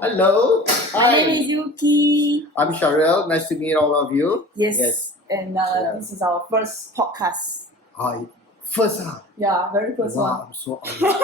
Hello. My Hi. name is Yuki. I'm Shahrill. Nice to meet all of you. Yes. And Yeah. this is our first podcast. Hi. First, Yeah, very first wow, one. I'm so honored.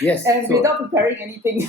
Yes. And so, without preparing anything.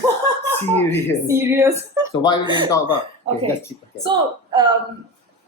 serious. Serious. So what are we going to talk about? Okay. Just okay. So,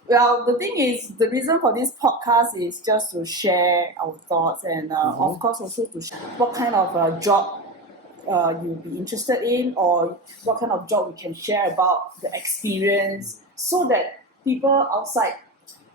well, the thing is, the reason for this podcast is just to share our thoughts and, of course, also to share what kind of job you'll be interested in, or what kind of job we can share about the experience, so that people outside,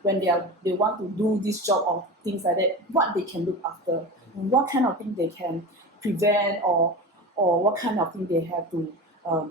when they want to do this job or things like that, what they can look after, and what kind of thing they can prevent, or what kind of thing they have to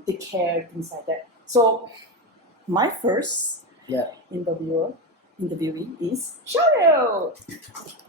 take care, things like that. So my first Yeah. interviewee is Shahrill.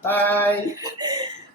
Hi.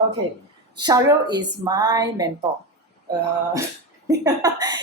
Okay, Shahrill is my mentor.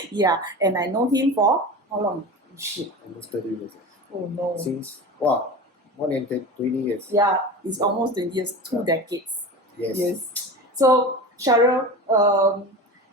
Yeah, and I know him for how long? Shit. Almost 30 years. Oh no. Since, wow, more than 20 years. Yeah, it's almost 20 years, 2 decades. Yes. Yes. So, Shahrill,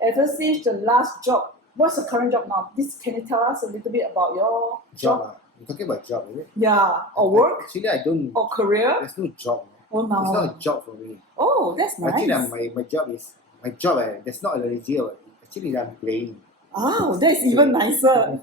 ever since the last job, what's the current job now? Can you tell us a little bit about your job? You're talking about job, is it? Yeah, or work, Actually, I don't. or career? There's no job. Oh no. It's not a job for me. Oh, that's nice. Actually, my job is that's not a job. Actually, I'm playing. Oh, that's even nicer.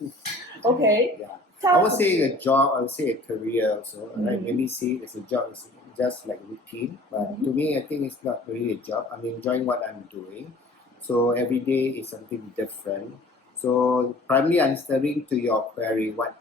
Okay. Yeah. Tell I would us- say a job, I would say a career also. Right? Mhm. Maybe see it as a job, it's just like routine. But Mhm. to me, I think it's not really a job. I'm enjoying what I'm doing. So every day is something different. So primarily answering to your query, what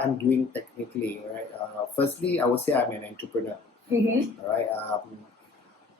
I'm doing technically, right? Firstly, I would say I'm an entrepreneur. Mhm. All right.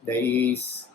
There is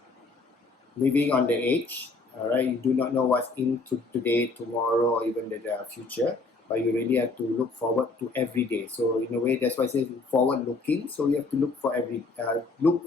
living on the edge. All right. You do not know what's into today, tomorrow, or even the future. But you really have to look forward to every day. So in a way, that's why I say forward looking. So you have to look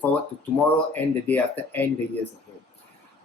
forward to tomorrow and the day after and the years ahead.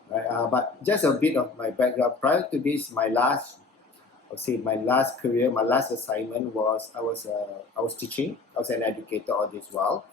Right? But just a bit of my background. Prior to this, my last career, my last assignment was I was teaching. I was an educator all this while.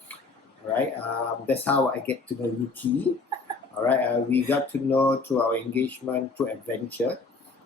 Right? That's how I get to know Yuki. All right, we got to know through our engagement, through adventure,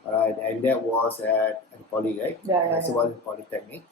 and that was at Poly, right? Yeah. So it was in Polytechnic.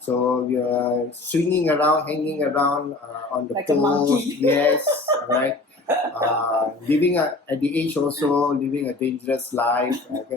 So we are swinging around, hanging around on the Like a pool. monkey. Yes, right. Living at the age also, living a dangerous life.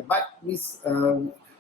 But we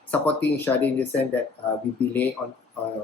supporting each other in the sense that we belay on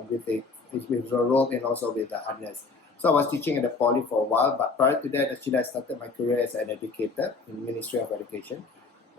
with the rope and also with the harness. So I was teaching at the Poly for a while, but prior to that, actually, I started my career as an educator in the Ministry of Education.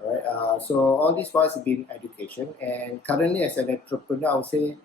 All right. So all this was been education, and currently as an entrepreneur, I would say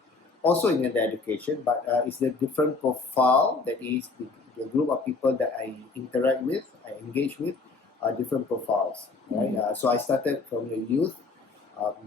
also in the education, but it's a different profile. That is the group of people that I interact with, I engage with, are different profiles. Right. So I started from the youth.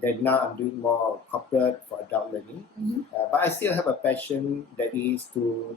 Then now I'm doing more corporate for adult learning, but I still have a passion that is to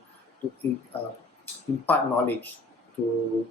impart knowledge to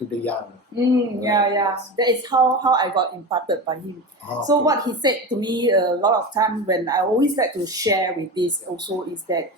the young. Yeah. That is how I got imparted by him. So Okay. what he said to me a lot of time, when I always like to share with this also, is that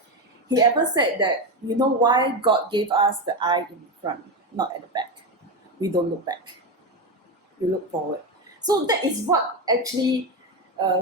he ever said that, you know why God gave us the eye in front, not at the back. We don't look back. We look forward. So that is what actually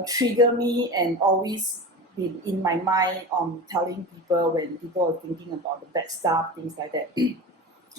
trigger me and always been in my mind on telling people when people are thinking about the bad stuff, things like that.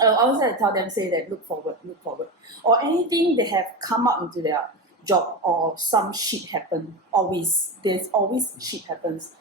I always like to tell them, say that look forward, or anything they have come up into their job, or some shit happen. There's always shit happens.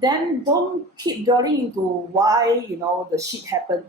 Then don't keep dwelling into why the shit happened.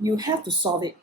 You have to solve it.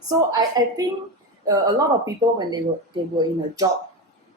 So I think a lot of people, when they were in a job,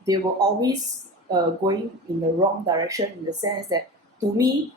they were always going in the wrong direction, in the sense that, to me,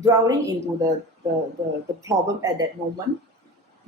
dwelling into the problem at that moment,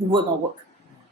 it will not work.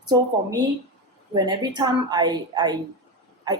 So for me, when every time I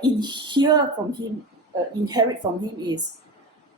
inherit from him is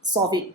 solve it,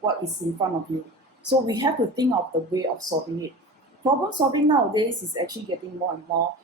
what is in front of you. So we have to think of the way of solving it. Problem solving nowadays is actually getting more and more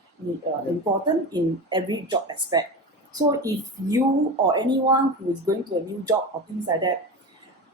important in every job aspect. So if you or anyone who is going to a new job or things like that,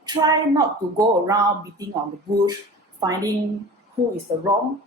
try not to go around beating on the bush, finding who is the wrong,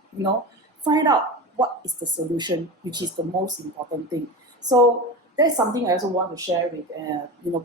find out what is the solution, which is the most important thing. So that's something I also want to share with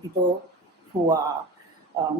people who are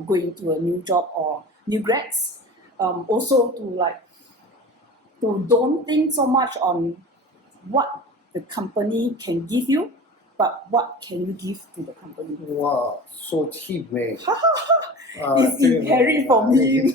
going to a new job or new grads. Also to don't think so much on what the company can give you, but what can you give to the company. Wow, so cheap, man. It's inherent from him.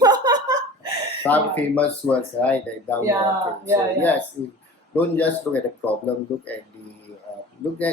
Some Yeah. famous words, right? Like down Yeah, there. So yeah. yes, don't just look at the problem. Look at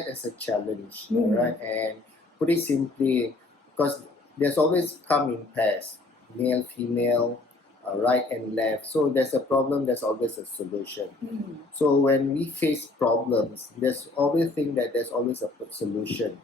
it as a challenge, right? And put it simply, because there's always come in pairs, male, female, right and left. So there's a problem. There's always a solution. So when we face problems, there's always think that there's always a solution.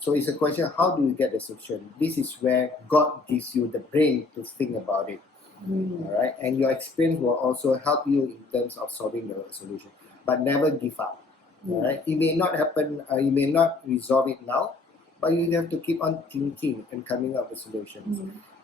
So it's a question: how do you get the solution? This is where God gives you the brain to think about it. All right, and your experience will also help you in terms of solving the solution. But never give up. All right, it may not happen. You may not resolve it now, but you have to keep on thinking and coming up with solutions.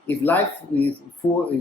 If life is full,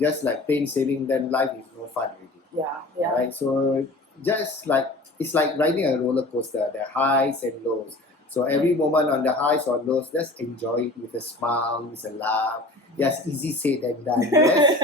just like pain saving, then life is no fun really. Yeah. All right, so just like it's like riding a roller coaster. There are highs and lows. So every moment on the highs or lows, just enjoy it with a smile, with a laugh. Yes, easy said than done. Yes,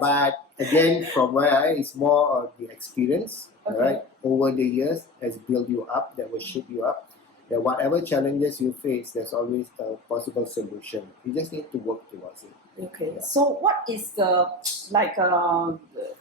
but again, from where it's more of the experience, right? Over the years has built you up, that will shape you up. That whatever challenges you face, there's always a possible solution. You just need to work towards it. Okay. So what is the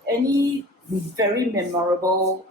any very memorable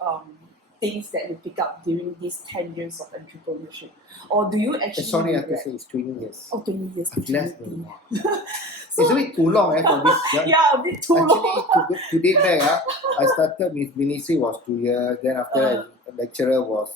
things that you pick up during these 10 years of entrepreneurship? Or do you actually... Sorry, I have to say it's 20 years. Oh, 20 years. I've left 20. more. It's a bit too long for this. Yeah, a bit too long. Actually, to date back, I started with ministry was 2 years. Then after that, lecturer was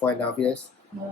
4.5 years.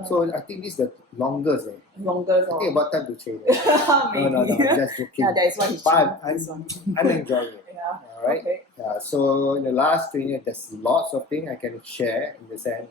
So I think this is the longest. Longest. I think about time to change. Maybe. No, I'm just joking. Yeah, that is why he's But choosing I'm enjoying it. Yeah. All right. Okay. So in the last 20 years, there's lots of things I can share in the sense.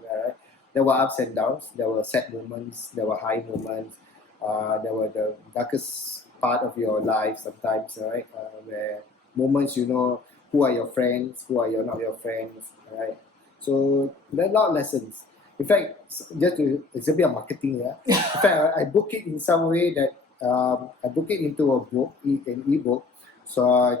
There were ups and downs. There were sad moments. There were high moments. There were the darkest part of your life sometimes, right? Where moments who are your friends, who are not your friends, right? So there are a lot of lessons. In fact, it's a bit of marketing. In fact, I book it in some way that I book it into a book, an ebook. So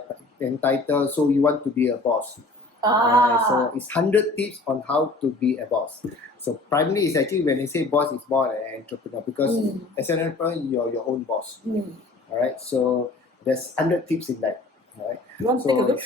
entitled "So You Want to Be a Boss." So it's 100 tips on how to be a boss. So primarily, it's actually when they say boss, it's more like an entrepreneur because as an entrepreneur, you're your own boss. All right. So there's 100 tips in that. All right. You want to take a look?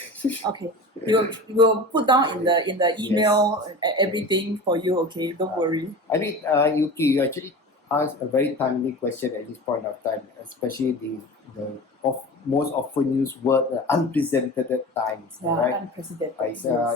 Okay. We'll put down in the email everything for you. Okay, don't worry. I think Yuki, you actually asked a very timely question at this point of time, especially the most often used word unprecedented times. Yeah, right? unprecedented.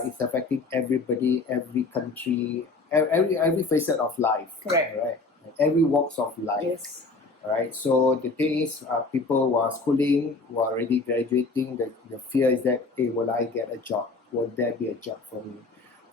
It's affecting everybody, every country, every facet of life. Correct. Right. Every walks of life. Yes. Right. So the thing is, people who are schooling, who are already graduating, the fear is that, hey, will I get a job? Will there be a job for me?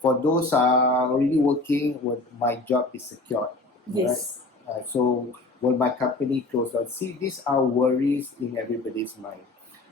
For those who are already working, will my job be secured? Yes. Right? So will my company close down? See, these are worries in everybody's mind.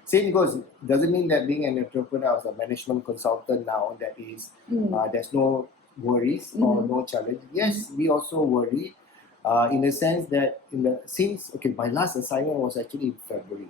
Same goes, doesn't mean that being an entrepreneur as a management consultant now, that is, there's no worries or no challenge. Yes, we also worry. In the sense that my last assignment was actually in February.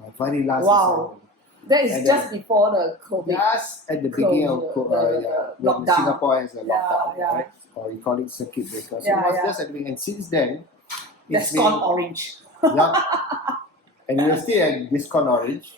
My very last assignment. That is just before the COVID. Just at the beginning of when lockdown. Singapore has a lockdown, Yeah. right? Or you call it circuit breaker. So Yeah, it was just at the beginning. And since then, that's gone orange. Yeah. And we're still at Discount Orange.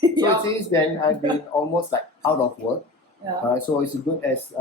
So since then, I've been almost like out of work. Yeah. So it's good as,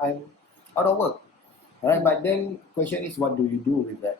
I'm out of work. Right, but then question is, what do you do with that?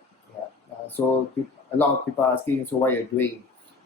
So a lot of people are asking, so what you're doing?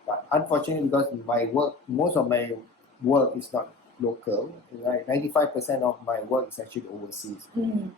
But unfortunately, because most of my work is not local, right? 95% of my work is actually overseas.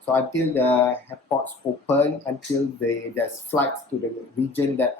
So until the airports open, until there's flights to the region that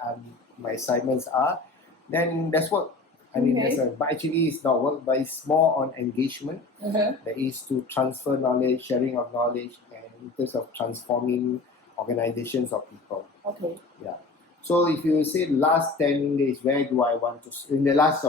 my assignments are, then that's work. I mean, but actually it's not work, but it's more on engagement. That is to transfer knowledge, sharing of knowledge, and in terms of transforming organizations of people. Okay. Yeah. So if you say last 10 days, where do I want to, the last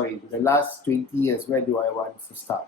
20 years, where do I want to start?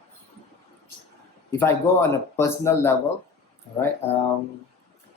If I go on a personal level, all right,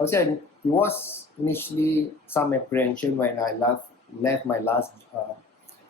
I would say it was initially some apprehension when I left my last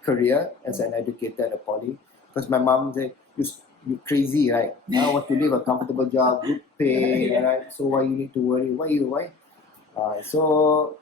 career as an educator at a poly, because my mom said, you crazy, right? I want to live a comfortable job, good pay, Yeah. right? So why you need to worry? Why? So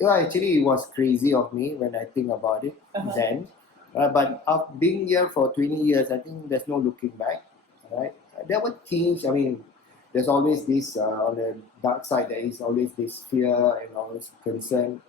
yeah, actually it was crazy of me when I think about it then. But being here for 20 years, I think there's no looking back. Right? There were things. I mean, there's always this on the dark side. There is always this fear and always concern.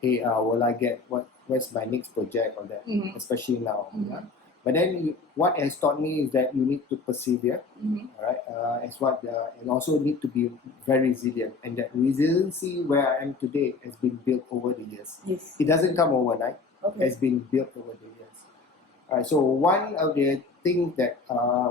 Hey, will I get what's my next project or that? Mhm. Especially now. Mhm. Yeah? But then what has taught me is that you need to persevere. Mhm. Right? And also need to be very resilient. And that resiliency where I am today has been built over the years. Yes. It doesn't come overnight. Okay. Has been built over the years. So one of the things that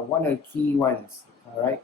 one of the key ones, all right,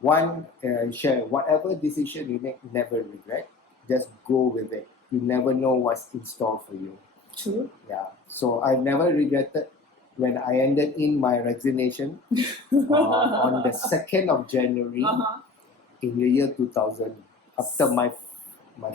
one share whatever decision you make, never regret. Just go with it. You never know what's in store for you. True. Yeah. So I never regretted when I ended in my resignation on the 2nd of January in the year 2000 after my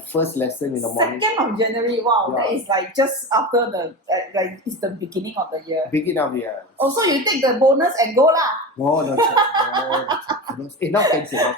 first lesson in the morning. 2nd of January, wow, Yeah. that is like just after the, it's the beginning of the year. Beginning of the year. Oh, so you take the bonus and go lah. No, enough cancel. Yeah,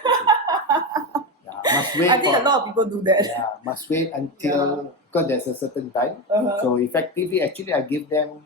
must wait I think for, a lot of people do that. yeah, must wait until, because there's a certain time. So effectively, actually, I give them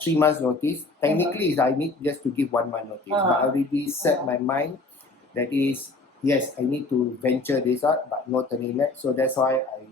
3 months notice. Technically, I need just to give 1 month notice. But I already set my mind that is, yes, I need to venture this out, but not turning back. So that's why I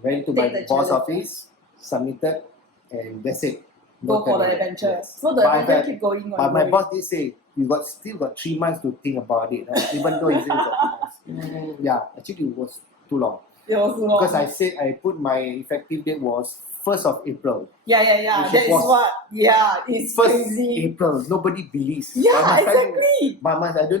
went to Take my the boss challenge. office, submitted, and that's it. Go No for the turning back. adventure. Yes. So the But adventure keep going on. But my going. boss did say, you still got 3 months to think about it, right? Even though he said you got 3 months. Yeah, actually it was too long. It was too long. Because I said I put my effective date was 1st of April. Yeah. Which That is was what. Yeah, it's 1st crazy. April. Nobody believes. Yeah, exactly. I don't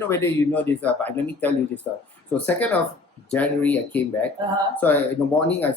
know whether you know this, but let me tell you this. So 2nd of January, I came back. So in the morning, I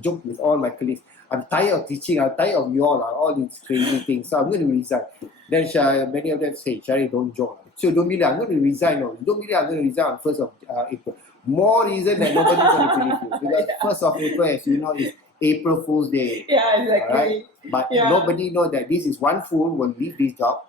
joked with all my colleagues. I'm tired of teaching. I'm tired of you all these crazy things. So I'm going to resign. Then many of them say, Shahrill, don't joke. So don't believe I'm going to resign. No, don't believe I'm going to resign on 1st of April. More reason that nobody's going to believe you. Because 1st of April, as you know, is April Fool's Day. Yeah, exactly. Alright? But nobody know that this is one fool will leave this job.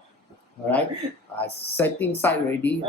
Alright? Setting side already.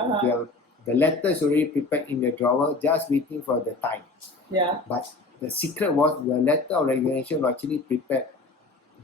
The letter is already prepared in the drawer, just waiting for the time. Yeah. But the secret was the letter of resignation was actually prepared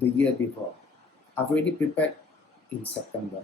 the year before. I've already prepared in September.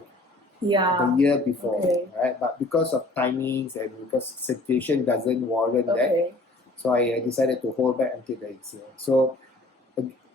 Yeah. The year before. Okay. Right? But because of timings and because situation doesn't warrant that, so I decided to hold back until the next year. So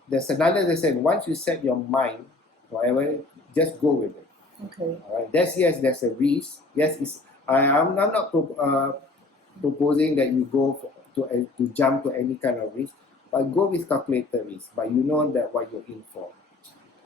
there's another lesson. Once you set your mind, whatever, just go with it. Okay. All right. There's a risk. Yes, I'm not proposing that you go to jump to any kind of risk, but go with calculated risk. But you know that what you're in for.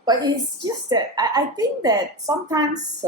But it's just that I think that sometimes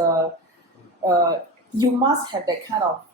you must have that kind of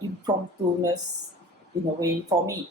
impromptu-ness in a way. For me,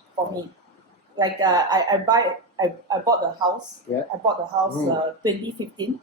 like I bought the house. Yeah. I bought the house 2015.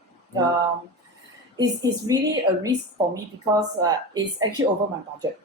It's really a risk for me because it's actually over my budget.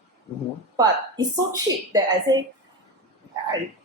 But it's so cheap that I say,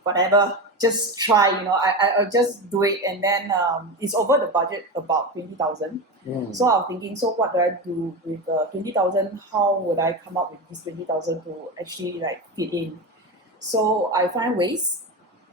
whatever, just try. I'll just do it, and then it's over the budget about 20,000. So I was thinking, so what do I do with 20,000? How would I come up with this 20,000 to actually like fit in? So I find ways.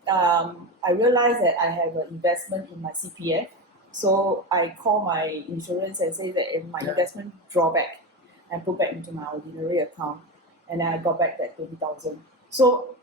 I realized that I have an investment in my CPF. So I call my insurance and say that if my investment drawback and put back into my ordinary account, and then I got back that 20,000. So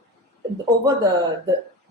over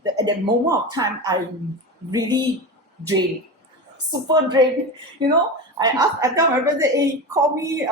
at that moment of time, I'm really drained, super drained. I tell my friends that, hey, call me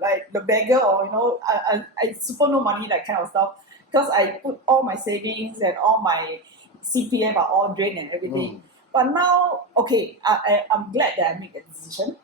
like the beggar, or I super no money, that kind of stuff, because I put all my savings and all my CPF are all drained and everything. But now, okay, I'm glad that I made that decision.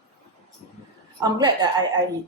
I'm glad that I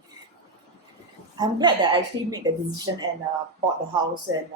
actually made the decision and bought the house. And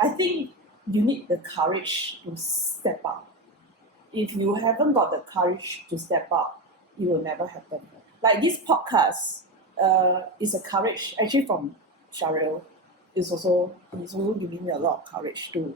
I think you need the courage to step up. If you haven't got the courage to step up, it will never happen. Like this podcast is a courage actually from Shahrill. he's also giving me a lot of courage to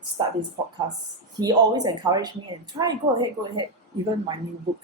start this podcast. He always encouraged me and go ahead. Even my new book,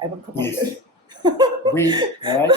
I haven't come out yet. Read, right?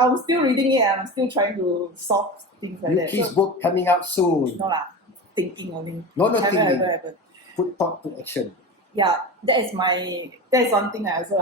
I'm still reading it and I'm still trying to solve things like that. His book coming out soon. No lah, thinking only. No, Haven't. thinking. Put thought to action. Yeah, that is one thing I also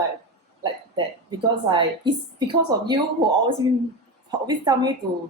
like that, because it's because of you who always tell me to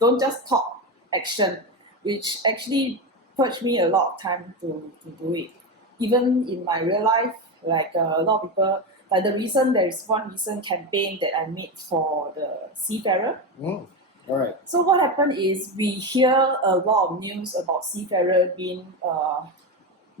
don't just talk, action, which actually purged me a lot of time to do it. Even in my real life, like a lot of people, like there is one recent campaign that I made for the seafarer. All right. So what happened is we hear a lot of news about seafarer being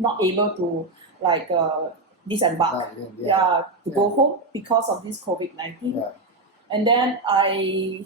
not able to disembark, to go home because of this COVID-19. Yeah. And then I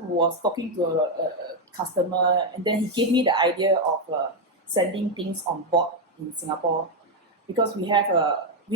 was talking to a customer, and then he gave me the idea of sending things on board in Singapore, because we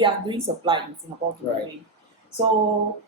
are doing supply in Singapore to Right. So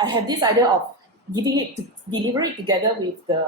I have this idea of deliver it together with the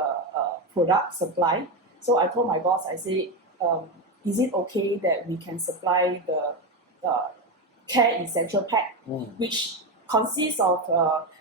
product supply. So I told my boss, I said, is it okay that we can supply the care essential pack, which consists of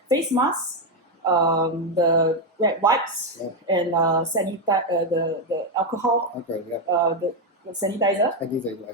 face masks, the wet wipes, and the alcohol, the sanitizer,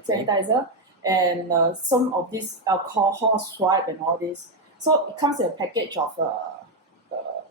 sanitizer, and some of this alcohol swipe and all this. So it comes in a package of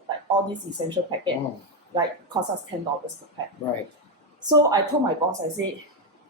like all these essential packets, like cost us $10 per pack. Right. So I told my boss, I said,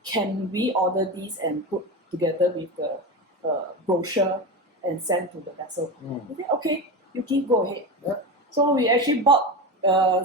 can we order these and put together with the brochure and send to the vessel? He said, okay, Yuki, go ahead. Yeah. So we actually bought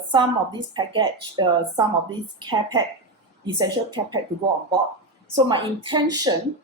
some of these package, some of these care pack, essential care pack to go on board. So my intention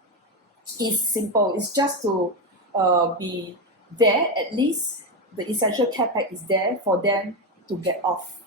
is simple. It's just to be there, at least the essential care pack is there for them to get off.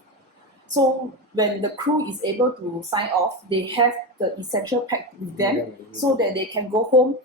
So when the crew is able to sign off, they have the essential pack with them so that they can go home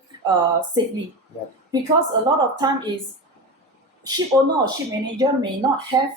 safely. Yeah. Because a lot of time is ship owner or ship manager may not have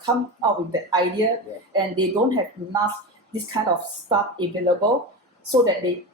come out with the idea, and they don't have enough this kind of stuff available, so that they,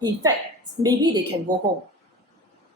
in fact, maybe they can go home.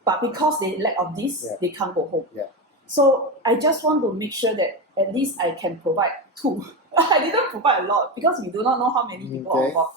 But because they lack of this, they can't go home. Yeah. So I just want to make sure that at least I can provide 2. I didn't provide a lot because we do not know how many people are on board.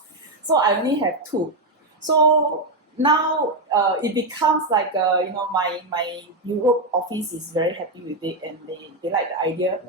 So I only have 2. So now it becomes like my Europe office is very happy with it, and they like the idea,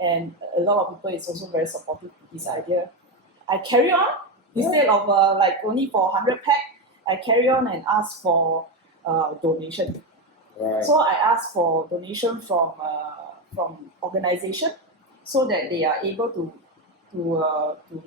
and a lot of people is also very supportive of this idea. I carry on instead of like only for 100 pack. I carry on and ask for donation. Right. So I ask for donation from organization, so that they are able to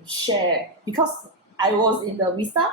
share, because I was in the WISTA.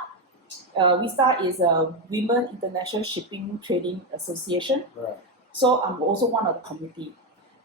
WISTA is a Women International Shipping Trading Association. Right. So I'm also one of the committee,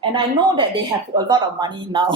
and I know that they have a lot of money now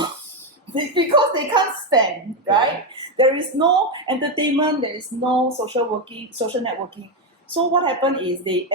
because they can't spend, right? There is no entertainment, there is no social networking. So what happened is I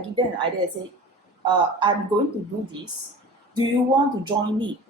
give them an idea. I say, I'm going to do this. Do you want to join me?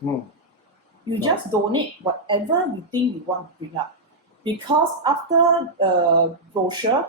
You just donate whatever you think you want to bring up. Because after the brochure,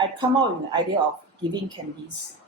I come out with an idea of giving candies.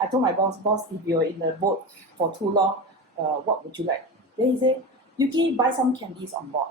I told my boss, if you're in the boat for too long, what would you like? Then he said, Yuki, buy some candies on board,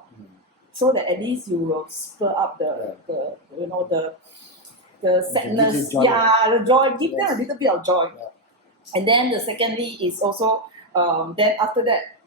so that at least you will spur up the sadness, the joy, give them a little bit of joy. And then the secondly is also, then after that,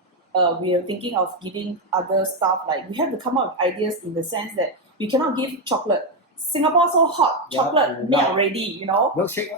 we are thinking of giving other stuff, like we have to come up with ideas in the sense that we cannot give chocolate. Singapore so hot, chocolate made already, Milkshake.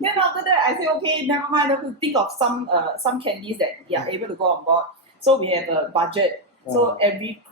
then after that, I say, okay, never mind. I have to think of some candies that they are able to go on board. So we have a budget. So every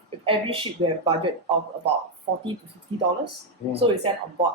ship we have a budget of about $40 to $50. So we send on board.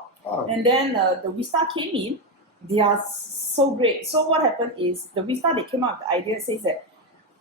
And then the Vista came in. They are so great. So what happened is the Vista, they came up with the idea, says that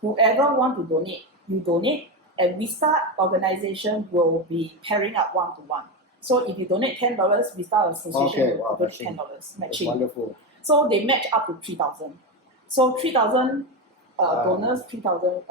whoever want to donate, you donate, and Vista organization will be pairing up 1-to-1. So if you donate $10, Vista Association will donate $10 matching. Wonderful. So they match up to 3,000. So 3,000 Wow. donors, 3,000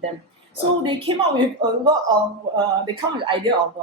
them. So they came up with a lot of, they come with the idea of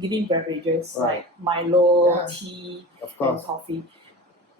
giving beverages Right. like Milo, Yeah. tea, Of and course. coffee.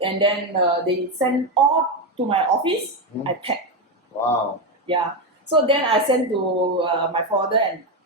And then they send all to my office, I pack. Wow. Yeah. So then I sent to my father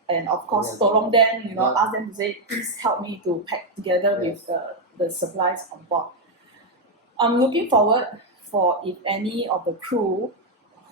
and of course Yeah. tolong them, Yeah. ask them to say, please help me to pack together Yes. with the supplies on board. I'm looking forward for if any of the crew,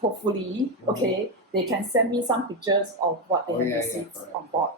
hopefully, they can send me some pictures of what they Oh, have yeah, yeah, received correct. on board.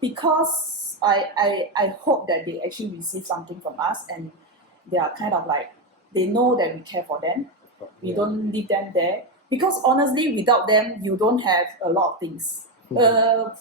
Because I hope that they actually receive something from us and they are kind of like, they know that we care for them. We Yeah. don't leave them there. Because honestly, without them, you don't have a lot of things.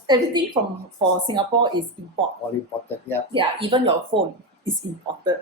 Everything for Singapore is import. All important. Yeah. Yeah, even your phone is imported.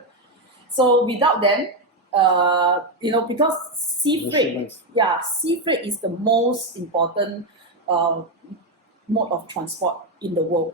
So without them, because sea freight, Shipments. sea freight is the most important mode of transport in the world.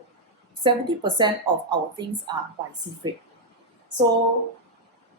70% of our things are by sea freight. So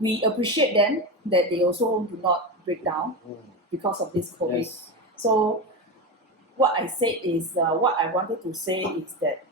we appreciate them that they also do not break down because of this COVID. Yes. So what I said is, what I wanted to say is that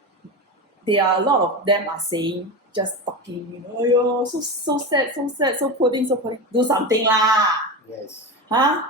there are a lot of them are saying, just talking, "Ayo, so sad, so poor thing, so poor thing." Do something lah. Yes. Huh?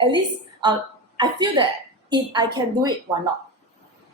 At least I feel that if I can do it, why not?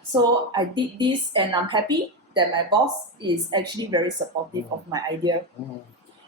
So I did this and I'm happy that my boss is actually very supportive of my idea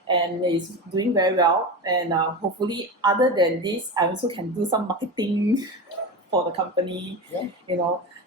and is doing very well. And hopefully, other than this, I also can do some marketing for the company. Yeah.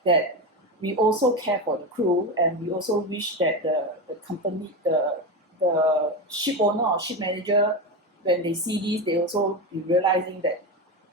That we also care for the crew, and we also wish that the company, the ship owner or ship manager, when they see this, they also be realizing that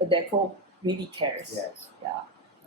the deco really cares. Yes. Yeah.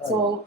So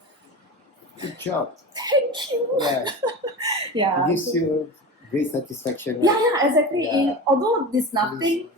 Good job. thank you. Yeah. Yeah. It gives you great satisfaction. Yeah, exactly. Yeah. Although there's nothing.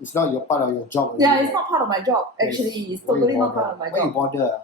It's not your part of your job. Yeah, it's not part of my job. Actually, it's totally not part of my Why you job. bother?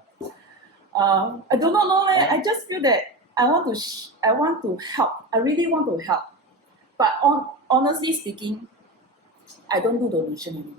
I do not know. Yeah. I just feel that I want to help. I really want to help. But honestly speaking, I don't do donation anymore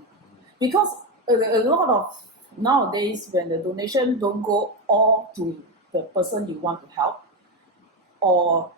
because a lot of nowadays when the donation don't go all to the person you want to help, or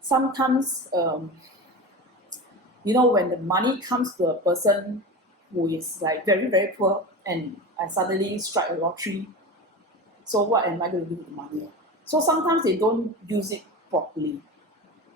sometimes when the money comes to a person who is like very very poor and I suddenly strike a lottery. So what am I going to do with the money? So sometimes they don't use it properly,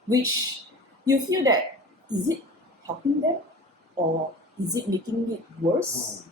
which you feel that is it helping them or is it making it worse?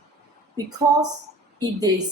Because if they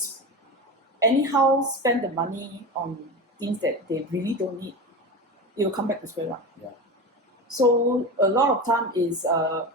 anyhow spend the money on things that they really don't need, it will come back to square one. Yeah. So a lot of time is that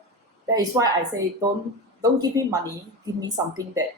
is why I say don't give me money, give me something that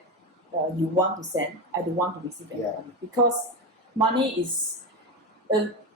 you want to send. I don't want to receive any money because money is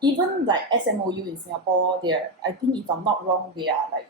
even like SMOU in Singapore. I think if I'm not wrong, they are like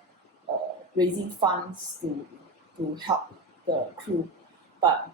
raising funds to help the crew. But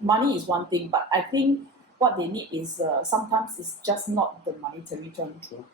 money is one thing. But I think what they need is sometimes it's just not the monetary term. True.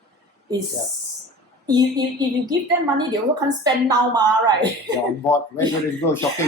It's if you give them money, they also can't spend now, right? They're on board. Where do they go shopping?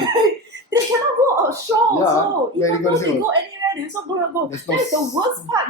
They cannot go a show also. where Even they though gonna they go? go anywhere, they also gonna go. There's no That's the worst part.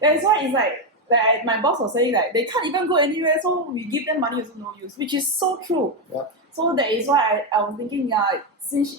That's why it's like my boss was saying like they can't even go anywhere, so we give them money also no use, which is so true. Yep. So that is why I was thinking, since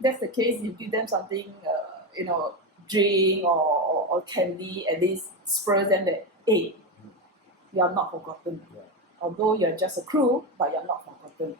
that's the case, you give them something, drink or candy, at least spurs them that, hey, you are not forgotten. Yeah. Although you're just a crew, but you're not forgotten.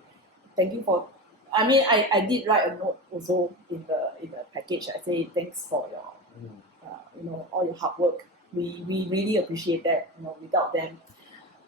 Thank you for. I mean, I did write a note also in the package. I say thanks for your, all your hard work. We really appreciate that. Without them,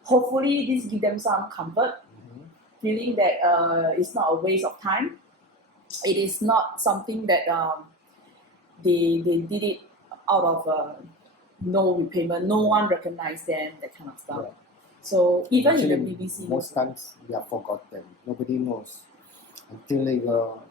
hopefully this give them some comfort, feeling that it's not a waste of time. It is not something that they did it out of no repayment. No one recognized them, that kind of stuff. Yeah. So even Actually, in the BBC, most times they are forgotten. Nobody knows until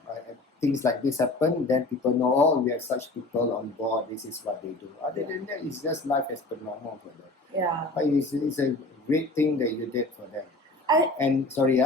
things like this happen. Then people know. Oh, we have such people on board. This is what they do. Other than that, it's just life as per normal for them. yeah, But it's a great thing that you did for them. I And sorry,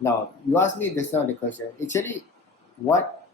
now you asked me just now the question. Actually, what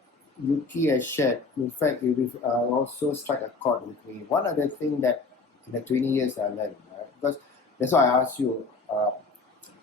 Yuki has shared, in fact, it also struck a chord with me. One of the things that in the 20 years I learned, right? Because that's why I asked you,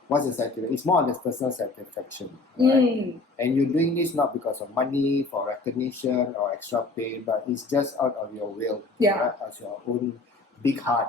what's the satisfaction? It's more on the personal satisfaction, right? And you're doing this not because of money, for recognition or extra pay, but it's just out of your will, right? As your own big heart.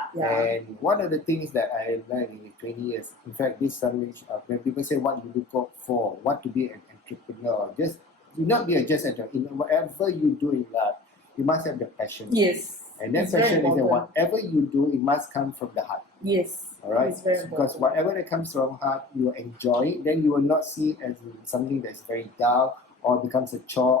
And one of the things that I learned in 20 years, in fact, this something when people say what you look for, what to be an entrepreneur, just do not be a just entrepreneur. In whatever you do in life, you must have the passion. Yes. And that It's very passion is that important. whatever you do, it must come from the heart. Yes. All right, It's very because important. whatever that comes from heart, you will enjoy it. Then you will not see it as something that's very dull or becomes a chore.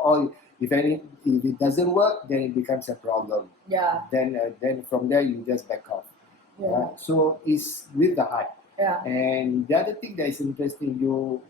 Or if it doesn't work, then it becomes a problem. Yeah. Then from there you just back off. Yeah. So it's with the heart. Yeah. And the other thing that is interesting,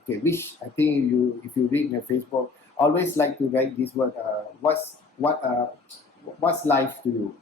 which I think if you read in your Facebook, always like to write this word. What's life to you?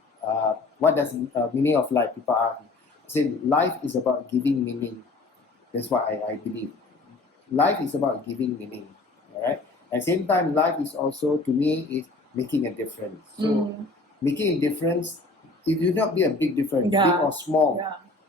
What does meaning of life? People ask. Say life is about giving meaning. That's what I believe. Life is about giving meaning. All right. At the same time, life is also, to me, is making a difference. So making a difference, it will not be a big difference, big or small,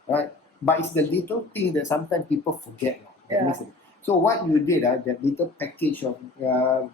right? But it's the little thing that sometimes people forget. That makes it. So what you did, that little package of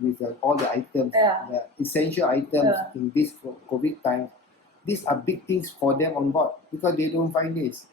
with all the items, the essential items in this COVID time, these are big things for them on board because they don't find this.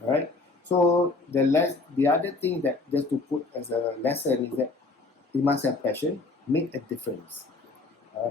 Right? So the other thing that just to put as a lesson is that you must have passion, make a difference.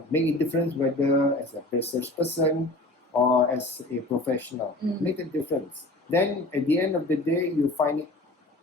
Make a difference whether as a research person or as a professional. Make a difference. Then at the end of the day, you find it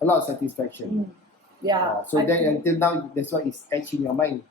a lot of satisfaction. So until now, that's why it's etched in your mind.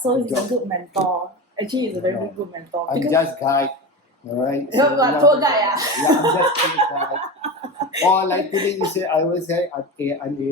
So he's a good mentor. Actually, he's a very good mentor. I'm just guide. Alright. You're like tour guide. I'm just tour guide. Or like today you say, I always say I'm a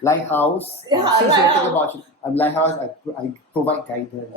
lighthouse. I'm lighthouse. I provide guidance.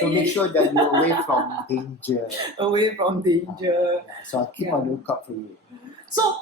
So make sure that you're away from danger. Away from danger. So I'll keep on lookout for you. So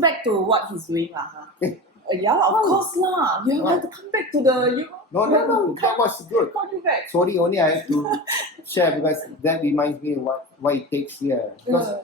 back to what he's doing of course lah. You have to come back to the No, that was good. Call you back. Sorry, only I have to share because that reminds me what it takes here. Because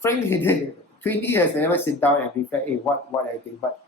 frankly, 20 years I never sit down and reflect, what I think. But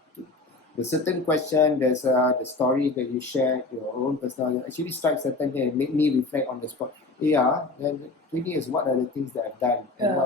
the certain question, there's the story that you share, your own personal, actually strikes certain thing and make me reflect on the spot. Then 20 years, what are the things that I've done and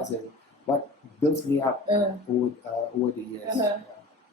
what builds me up over the years.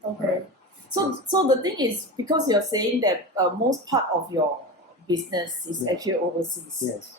Okay. So the thing is, because you're saying that most part of your business is actually overseas. Yes.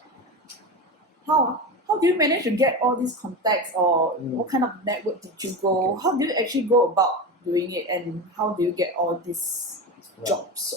How do you manage to get all these contacts, or what kind of network did you go? How do you actually go about doing it, and how do you get all these jobs?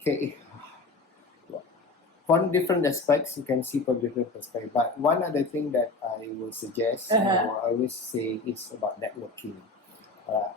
Okay. From different aspects, you can see from different perspectives. But one other thing that I will suggest, or I always say, is about networking.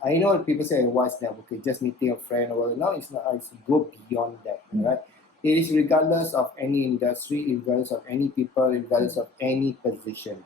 I know people say, what's networking? Just meeting a friend. No, it's not. It's go beyond that, right? It is regardless of any industry, regardless of any people, regardless of any position.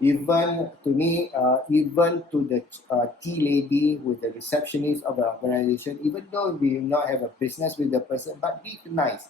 Even to me, even to the tea lady with the receptionist of the organization, even though we not have a business with the person, but be nice.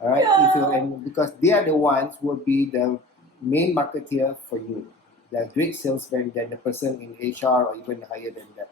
All right, because they are the ones who will be the main marketeer for you. They're great salesmen than the person in HR or even higher than that.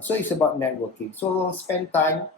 So it's about networking. So spend time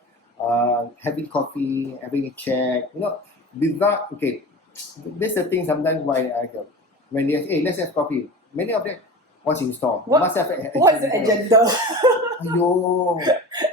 having coffee, having a chat. Without that's the thing. Sometimes why I go when they say, let's have coffee. Many of them, what's in store? Must have an agenda. What's the agenda?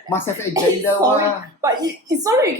Must have an agenda. Sorry, but sorry, you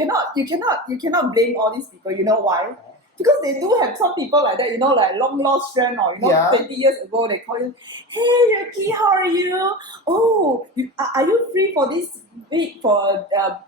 cannot blame all these people. You know why? Because they do have some people like that, like long lost friend, or 20 years ago they call you, hey Yuki, how are you? Oh, are you free for this week for a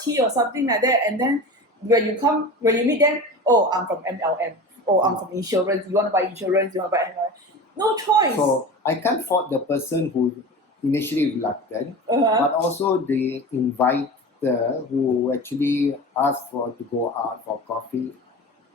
tea or something like that? And then when you meet them, oh, I'm from MLM. Oh, I'm from insurance. You want to buy insurance? You want to buy MLM? No choice. So I can't fault the person who initially reluctant, but also the inviter who actually asked to go out for coffee.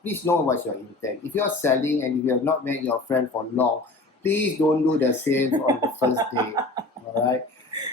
Please know what's your intent. If you're selling and if you have not met your friend for long, please don't do the same on the first day. All right.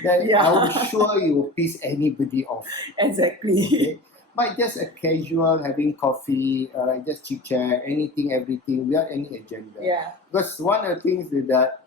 then Yeah. I'm sure you will piss anybody off. Exactly. Okay? But just a casual having coffee, just chit chat, anything, everything, without any agenda. Yeah. Because one of the things is that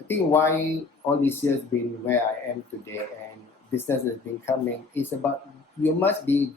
I think why all these years been where I am today and business has been coming is about you must be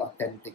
authentic,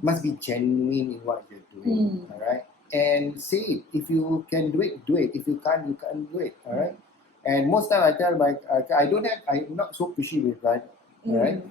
must be genuine in what you're doing. All right, and say it. If you can do it, do it. If you can't, you can't do it. All right. And most time I tell I'm not so pushy with that. All right.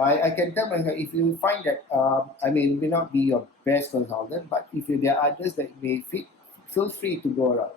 I can tell myself if you find that may not be your best consultant, but if there are others that may fit, feel free to go around.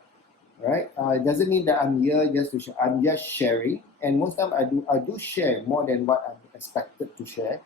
Right? It doesn't mean that I'm here just to share. I'm just sharing, and most time I do share more than what I'm expected to share.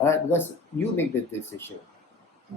All right, because you make the decision.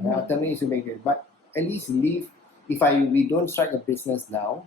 Ultimately, you make it, but at least leave. If we don't start a business now,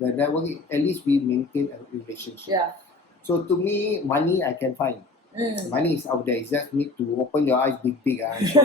the networking, at least we maintain a relationship. Yeah. So to me, money I can find. Money is out there. You just need to open your eyes big. So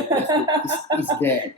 it's there.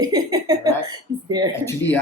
Right? It's there. Actually,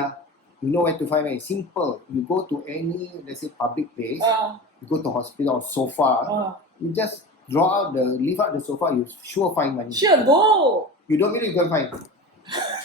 you know where to find it. It's simple. You go to any, let's say, public place. You go to hospital or sofa. You just leave out the sofa. You sure find money. Sure, go. You don't really go find.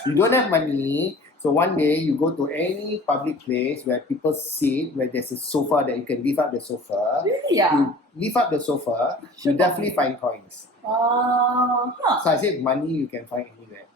You don't have money. So one day you go to any public place where people sit, where there's a sofa that you can leave out the sofa. Really? Yeah. You leave out the sofa, Sure. you definitely find coins. So I said money you can find anywhere.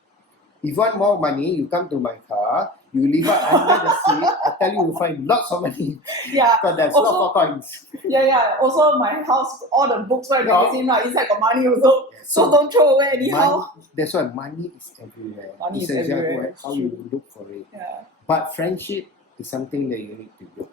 If you want more money, you come to my car, you leave out under the seat, I tell you will find lots of money. Yeah. Because there's Also- lots of coins. Yeah. Also, my house, all the books, right, Yeah. magazine, right, inside got money also. So don't throw away anyhow. That's why money is everywhere. Money It's is exactly everywhere, how it's you true. look for it. Yeah. But friendship is something that you need to do.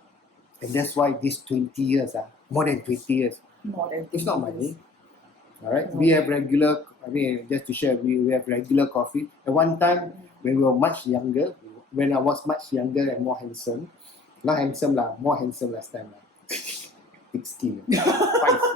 And that's why these 20 years, more than 20 years, More than it's not 20 years. money. All right, No. we have regular. Just to share, we have regular coffee. At one time, when we were much younger, when I was much younger and more handsome, not handsome lah, more handsome last time lah. Thick skin, spicy.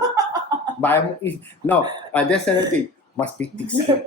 But that's another thing. Must be thick skin.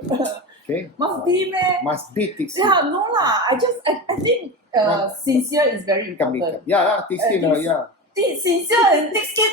Okay. Must be, man. Must be thick skin. Yeah, no lah. I think sincere is very Come. important. Yeah, thick skin. think- Yeah. Sincere and thick skin,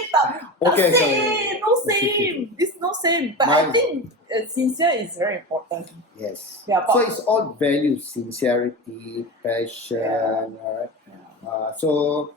Okay, same. No Okay. same. It's no same. But I Mine- think sincere is very important. Yes. Yeah, So but- it's all values, sincerity, passion. Yeah. All right. Yeah. So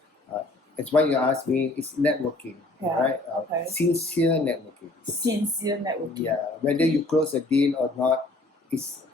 it's why you ask me. It's networking, Yeah, right? okay. Sincere networking. Sincere networking. Yeah. Whether you close a deal or not is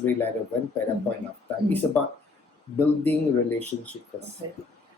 relevant at that point of time. It's about building relationship first. Okay.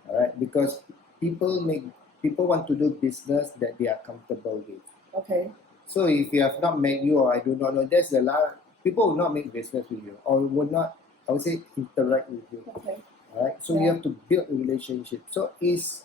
All right, because people want to do business that they are comfortable with. Okay. So if you have not met you or I do not know, there's a lot people will not make business with you or will not, I would say, interact with you. Okay. All right, so you Yeah. have to build a relationship. So it's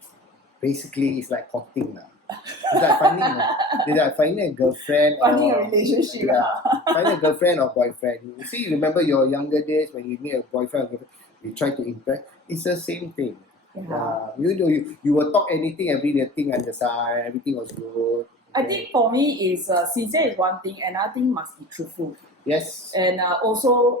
basically it's like courting lah. It's like finding a girlfriend. Finding or, a relationship. Yeah, finding a girlfriend or boyfriend. You see, remember your younger days when you meet a boyfriend or girlfriend, you try to impress. It's the same thing. Yeah. You will talk anything, everything on the side, everything was good. I think for me is sincere is one thing, another thing must be truthful. Yes. And also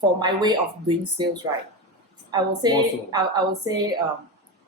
for my way of doing sales, right? I will say Also. I will say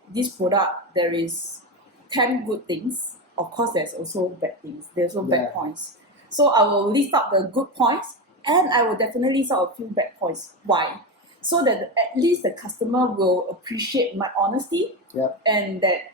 this product there is 10 good things. Of course, there's also bad things. There's also Yeah. bad points. So I will list out the good points, and I will definitely list out a few bad points. Why? So that at least the customer will appreciate my honesty, Yeah. and that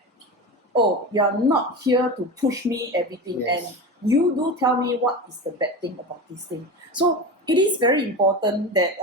you're not here to push me everything, Yes. and you do tell me what is the bad thing about this thing. So it is very important that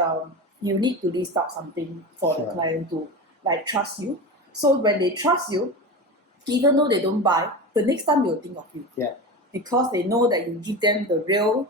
you need to list out something for the Sure. client to like trust you. So when they trust you, even though they don't buy, the next time they'll think of you. Yeah. Because they know that you give them the real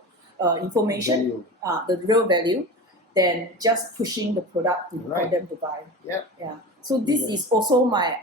information, Value. the real value, than just pushing the product for Right. them to buy. Yep. Yeah. So this Yeah. is also my.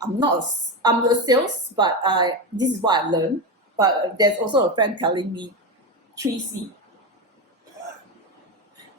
I'm a sales, but this is what I learned. But there's also a friend telling me, 3C.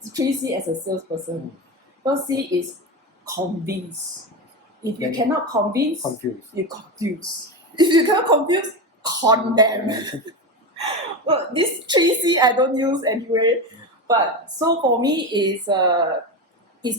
3C as a salesperson. First C is convince. If you Then- cannot convince, Confused. you confuse. If you cannot confuse, condemn. Well, this 3C I don't use anyway. But so for me is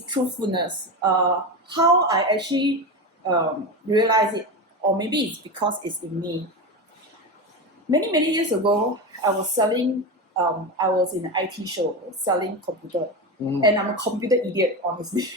truthfulness. How I actually realize it, or maybe it's because it's in me. Many years ago, I was selling. I was in an IT show selling computer, and I'm a computer idiot, honestly.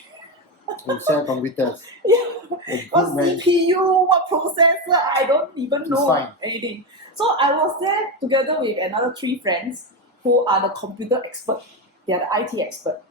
You sell computers. Yeah. Good, What man. CPU, what processor, I don't even It's know fine. anything. So I was there together with another 3 friends who are the computer expert. They are the IT expert.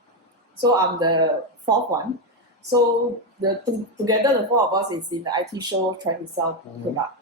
So I'm the 4th one. So together the 4 of us is in the IT show trying to sell product.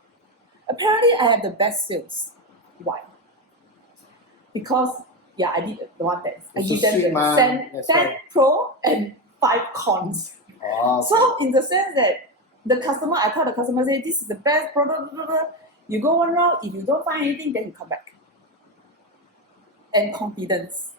Apparently I have the best sales. Why? Because I did the one that I It's give a them sweet the man, 10 that's right. pro and 5 cons. Oh, okay. So in the sense that the customer, I call the customer, say this is the best product, blah, blah, blah. You go one round, if you don't find anything, then you come back. And confidence.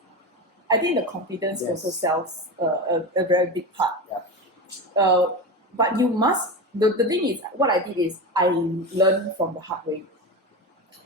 I think the confidence also sells a very big part. Yeah. But you must, the thing is, what I did is I learned from the hard way.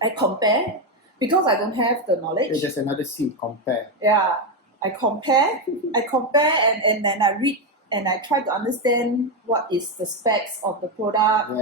I compare, because I don't have the knowledge. It's just another C, compare. Yeah, I compare and then I read and I try to understand what is the specs of the product,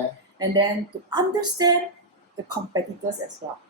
and then to understand the competitors as well.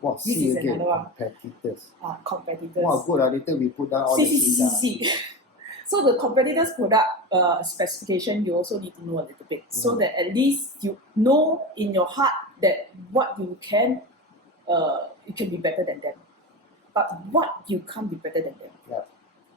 Wow, This C is again, another one. competitors. Competitors. Wow, good. Later we put down all the C's. See. So the competitors' product specification, you also need to know a little bit, so that at least you know in your heart that what you can be better than them. But what you can't be better than them. Yeah.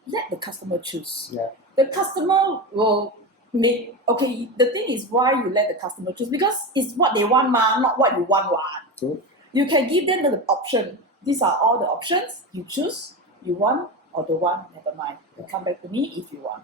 Let the customer choose. Yeah. The customer will make, the thing is why you let the customer choose, because it's what they want, not what you want. So, you can give them the option. These are all the options. You choose, you want or don't want, never mind. You come back to me if you want.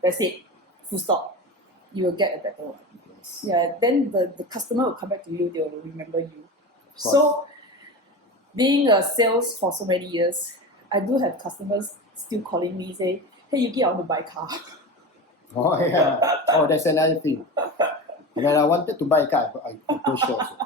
That's it. Full stop. You will get a better one. yes. Yeah, then the customer will come back to you, they will remember you. So, being a sales for so many years, I do have customers still calling me, say, hey, Yuki, I want to buy a car. Oh, yeah. Oh, that's another thing. When I wanted to buy a car, I approached you also.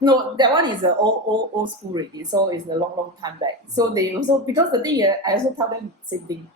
No, that one is a old school already, so it's a long time back. So they also, because the thing is, I also tell them the same thing.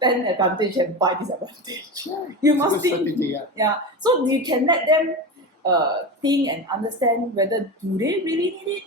10 advantage and 5 disadvantage. You must think. Strategy, Yeah. So you can let them think and understand whether do they really need it,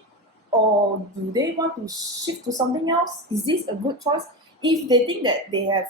or do they want to shift to something else? Is this a good choice? If they think that they have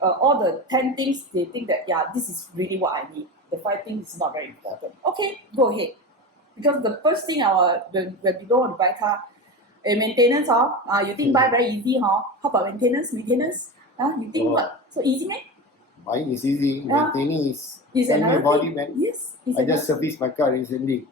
all the 10 things, they think that this is really what I need. The 5 things is not very important. Okay, go ahead. Because the first thing when people want to buy a car, maintenance, you think buy very easy, how about maintenance? You think what? So easy, man? Buying is easy, maintaining is tell me another about thing. it, man. Yes. I just serviced my car recently.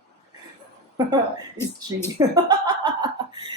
It's cheap.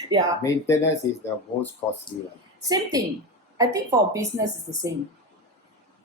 Yeah. Maintenance is the most costly one. Same thing. I think for business it's the same.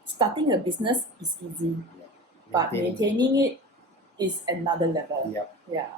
Starting a business is easy, but maintaining it is another level. Yeah.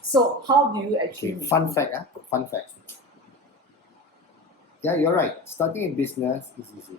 So how do you actually Fun fact. Yeah, you're right. Starting a business is easy.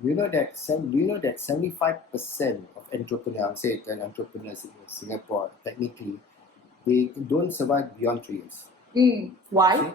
Do you know that 75% of entrepreneurs, say entrepreneurs in Singapore, technically, they don't survive beyond 3 years. Why? See?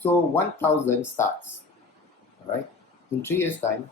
So 1,000 starts. Alright? In 3 years' time,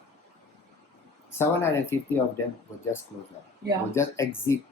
750 of them will just close down. Yeah. Will just exit,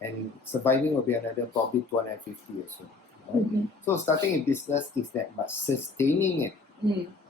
and surviving will be another probably 250 or so. Right? So starting a business is that, but sustaining it,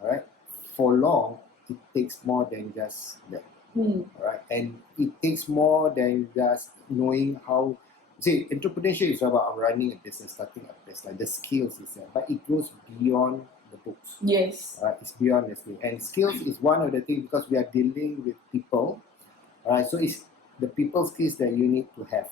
alright, for long, it takes more than just that. Alright, and it takes more than just knowing how. See, entrepreneurship is about running a business, starting a business. The skills is there, but it goes beyond the books. Yes. It's beyond the skill, and skills is one of the things, because we are dealing with people. Alright, so it's the people skills that you need to have.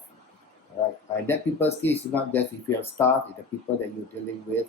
Alright, and that people skills is not just if you have staff, it's the people that you're dealing with.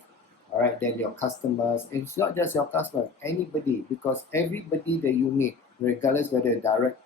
Alright, then your customers. And it's not just your customers, anybody, because everybody that you meet, regardless whether they're direct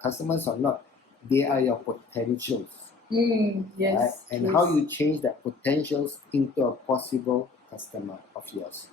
customers or not, they are your potentials. Yes. Right? And how you change that potentials into a possible customer of yours.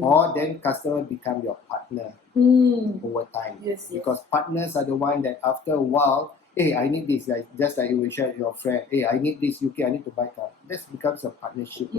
Or then customer become your partner over time. Yes. Because partners are the one that after a while, hey, I need this, like just like you will share with your friend, hey, I need this, UK, I need to buy a car. This becomes a partnership.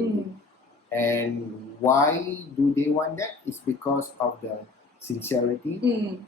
And why do they want that? It's because of the sincerity,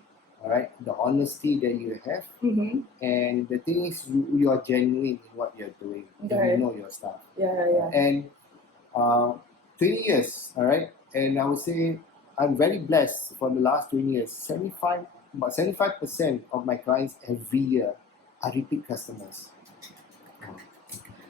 all right, the honesty that you have, Mm-hmm. and the thing is you are genuine in what you're doing. Okay. You know your stuff. Yeah. And 20 years, all right, and I would say I'm very blessed for the last 20 years. About 75% of my clients every year are repeat customers.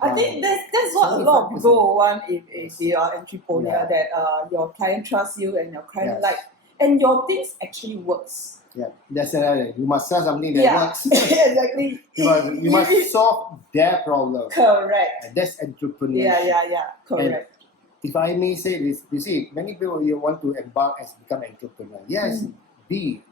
I think that's what a lot of 75%. people want if Yes. they are entrepreneur, Yeah. that your client trusts you and your client Yes. like, and your things actually works. Yeah, that's another. You must sell something that Yeah, works. exactly. You must solve their problem. Correct. And that's entrepreneurship. Yeah. Correct. If I may say this, you see, many people you want to embark as become entrepreneur. Yes,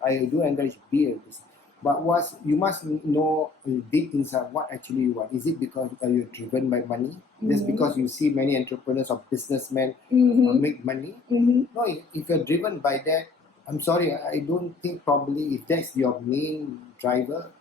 I do encourage be a business. But you must know deep inside what actually you want. Is it because you're driven by money? Just because you see many entrepreneurs or businessmen make money? No, if you're driven by that, I'm sorry, I don't think probably if that's your main driver,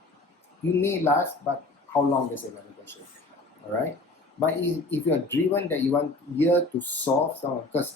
you may last, but how long is another question? All right. But if you're driven that you want here to solve someone, because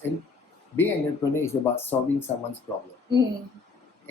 being an entrepreneur is about solving someone's problem.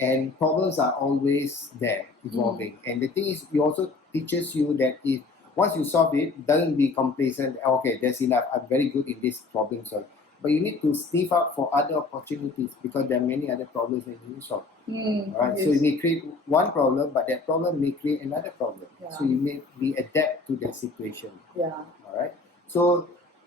And problems are always there, evolving. And the thing is, it also teaches you that if once you solve it, don't be complacent. Okay, that's enough. I'm very good in this problem solving. But you need to sniff out for other opportunities because there are many other problems that you need to solve. All right. Yes. So you may create one problem, but that problem may create another problem. Yeah. So you may be adapt to that situation. Yeah. All right. So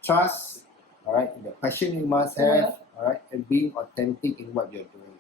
trust. All right. The passion you must have. All right, and being authentic in what you're doing.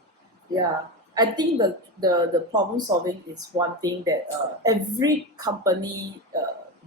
Yeah. I think the problem solving is one thing that every company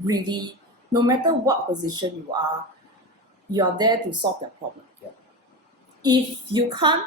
really, no matter what position you are there to solve their problem. Yeah. If you can't,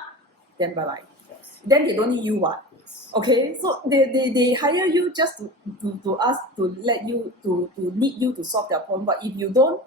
then bye bye. Yes. Then they don't need you what. Yes. Okay, so they hire you just to ask to let you to need you to solve their problem. But if you don't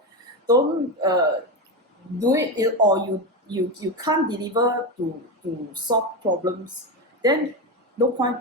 do it or you can't deliver to solve problems, then no point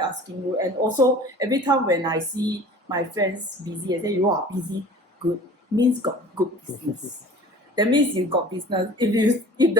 asking you. And also every time when I see my friends busy, I say you are busy, good means got good business. That means you got business. If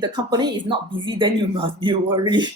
the company is not busy, then you must be worried.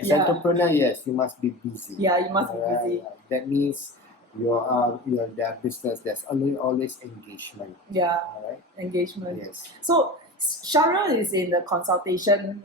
As entrepreneur, yes, you must be busy. Yeah, you must be busy. That means you're their business. There's always engagement. Yeah, All right. engagement. Yes. So Shahrill is in the consultation.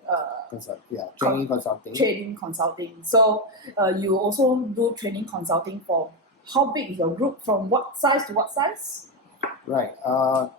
Training consulting. Training consulting. So you also do training consulting for how big is your group? From what size to what size? Right.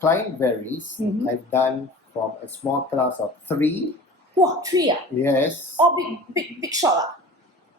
Client varies. I've done from a small class of 3. Wow, 3 ah? Yes. All big shot ah?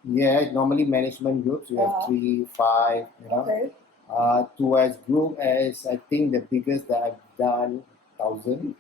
Yeah, normally management groups, we have 3, 5, you know. Okay. To as group as I think the biggest that I've done 1,000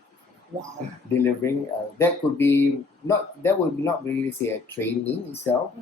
Wow. delivering. That would not really say a training itself,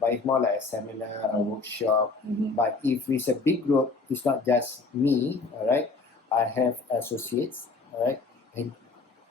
but it's more like a seminar, a workshop. But if it's a big group, it's not just me, all right. I have associates, all right, and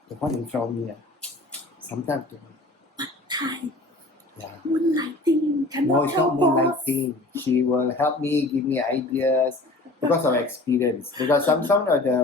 the one in front of me, sometimes Moonlighting. no, it's not moonlighting. She will help me, give me ideas because of experience. Because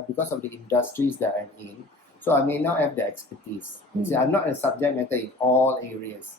because of the industries that I'm in, so I may not have the expertise. You see, I'm not a subject matter in all areas.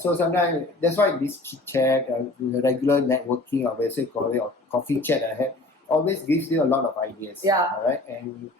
So sometimes that's why this chit chat, regular networking, or let's say call it, or coffee chat I have, always gives you a lot of ideas. Yeah. All right, and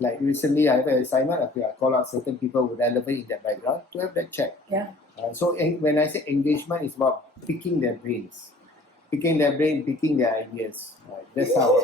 like recently I have an assignment. Okay, I call out certain people who are relevant in that background to have that chat. Yeah. So when I say engagement, it's about picking their brains, picking their ideas. That's how.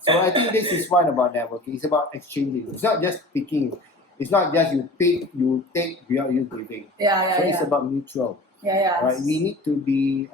So I think this is one about networking. It's about exchanging. It's not just picking. It's not just you pick, you take without you giving. So it's about mutual. Yeah. Right? We need to be,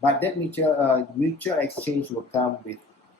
but that mutual exchange will come with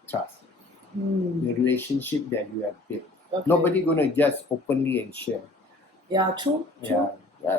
trust. The relationship that you have built. Okay. Nobody gonna just openly and share. Yeah, true. Yeah.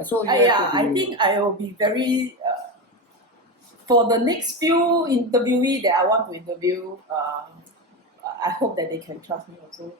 So I think I will be very for the next few interviewee that I want to interview. I hope that they can trust me also.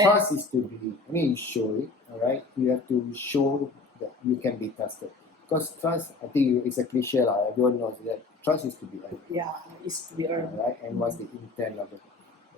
Trust is to be. You show it. All right. You have to show that you can be trusted. Because trust, I think it's a cliche lah. Everyone knows that trust is to be earned. Yeah, it's to be earned. Right. And what's the intent of it?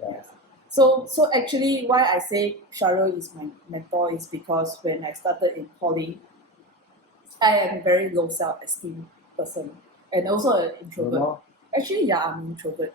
Yeah. So actually, why I say Shahrill is my mentor is because when I started in poly, I am a very low self-esteem person and also an You introvert. know? Actually, yeah, I'm an introvert.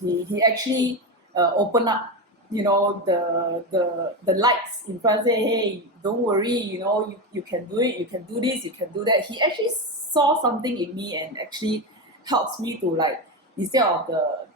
He actually opened up, the lights in front, say, hey, don't worry, you can do it, you can do this, you can do that. He actually saw something in me and actually helps me to, like, instead of the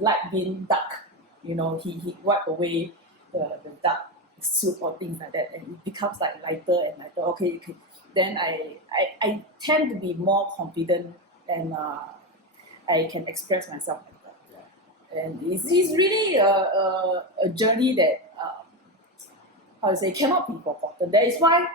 light being dark, he wiped away the dark suit or things like that, and it becomes like lighter and lighter. Okay, okay. Then I tend to be more confident and I can express myself better. And it's really a journey that, how to say, cannot be forgotten. That is why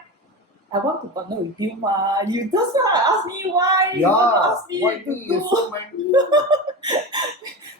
I want to partner with you, ma. You just ask me why. You want to ask me why to me? do. You're so many.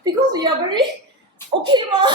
Because we are very okay, ma.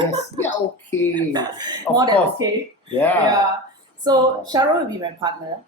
Yes, we are okay. Of More than course. okay. Yeah. Yeah. So Shahrill will be my partner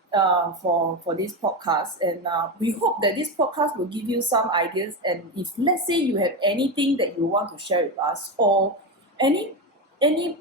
for this podcast, and we hope that this podcast will give you some ideas. And if, let's say, you have anything that you want to share with us, or any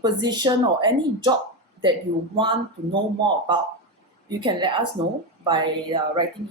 position or any job that you want to know more about, you can let us know by writing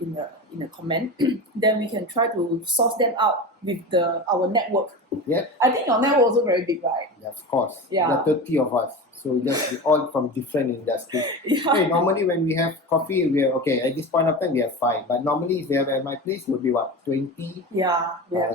in the comment. Then we can try to source them out with our network. Yeah. I think your network also very big, right? Yeah, of course. Yeah. There are 30 of us. So just all from different industries. Yeah. Hey, normally when we have coffee, we are okay. At this point of time, we have 5. But normally, if we have at my place, it would be what? 20? Yeah.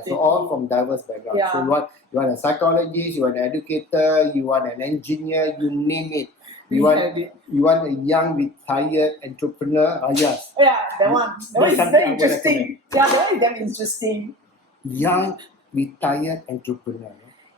So all from diverse backgrounds. Yeah. So you want a psychologist, you want an educator, you want an engineer, you name it. You want a young retired entrepreneur. Yes. Yeah, that one. That one is something I very would interesting. Yeah, that one is damn interesting. Young retired entrepreneur.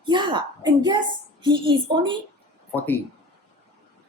Yeah, and guess he is only 40.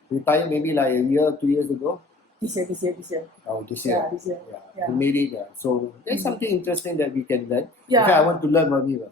Retired maybe like a year, 2 years ago. this year. Oh, this Yeah, year. this year. Yeah. Yeah. He made it. So there's something interesting that we can learn. Yeah. In fact, I want to learn from you.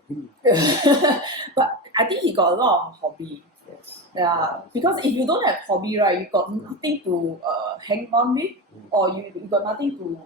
But I think he got a lot of hobby. Yes. Yeah, because if you don't have hobby, right, you got nothing to hang on with, or you got nothing to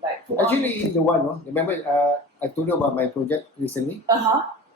like put Actually, he's the one. No? Remember, I told you about my project recently.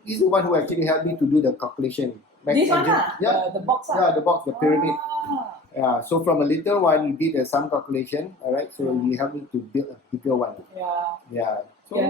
He's the one who actually helped me to do the calculation. This one, Yeah. the box. Yeah, the box, the pyramid. Ah. Yeah. So from a little one, he did some calculation. All right. So he helped me to build a bigger one. Yeah. Yeah. So,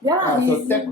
Yeah. so that,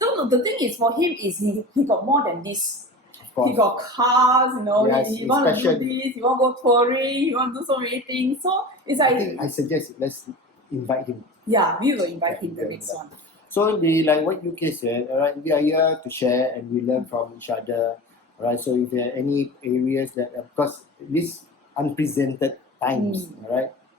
No, the thing is for him is he got more than this. of course. He got cars, Yes, he he's want to do passionate. this, he want to go touring, he want to do so many things. So it's I like, think I suggest let's invite him. yeah, we will invite him the Yeah, next yeah. one. So like what UK said, all right, we are here to share and we learn from each other. All right. So if there are any areas that, because this unprecedented times, all right.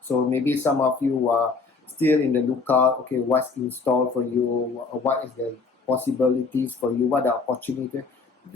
So maybe some of you are still in the lookout. Okay, what's installed for you? What is the possibilities for you? What are opportunities?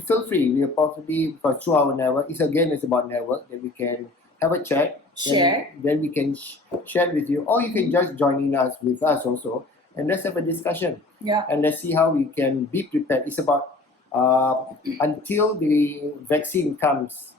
Feel free. We are possibly, because through our network, it's about network that we can have a chat. Share. Then we can share with you, or you can just join in us with us also, and let's have a discussion. Yeah. And let's see how we can be prepared. It's about until the vaccine comes.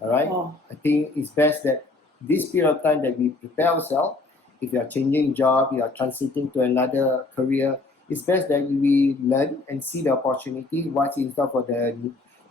All right. Oh. I think it's best that this period of time that we prepare ourselves. If you are changing job, you are transiting to another career, it's best that we learn and see the opportunity, what's in store for the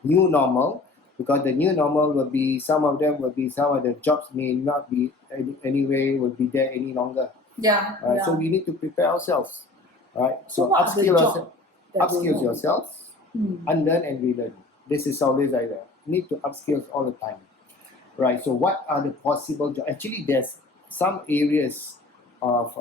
new normal, because the new normal will be, some of the jobs may not be anyway, will be there any longer. Yeah. Yeah. So we need to prepare ourselves. Right? So what are the jobs that upskill will- yourself, unlearn and relearn. This is always like that. You need to upskill all the time. Right? So what are the possible jobs? Actually, there's some areas of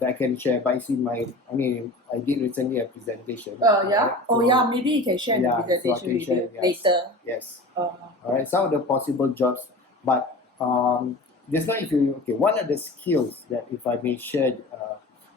that I can share, but it's I did recently a presentation. Yeah. Right? Oh So, yeah, maybe you can share yeah, the so I presentation can with share, you yes. later. Yes. Uh, All right. Some of the possible jobs, but just not if you one of the skills that, if I may share,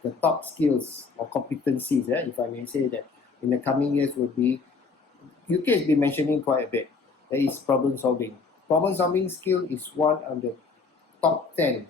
the top skills or competencies, if I may say that, in the coming years would be, UK has been mentioning quite a bit. That is problem solving. Problem solving skill is one of the top 10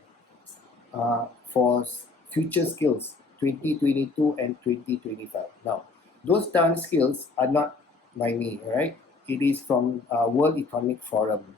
for future skills 2022 and 2025. Now, those 10 skills are not by me, right? It is from World Economic Forum,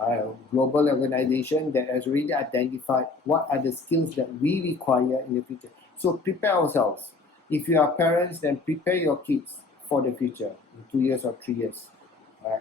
a global organization that has really identified what are the skills that we require in the future. So prepare ourselves. If you are parents, then prepare your kids for the future in 2 years or 3 years.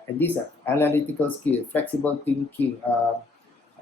And these are analytical skills, flexible thinking,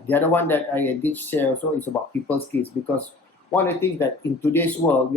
The other one that I did share also is about people skills, because one of the things that in today's world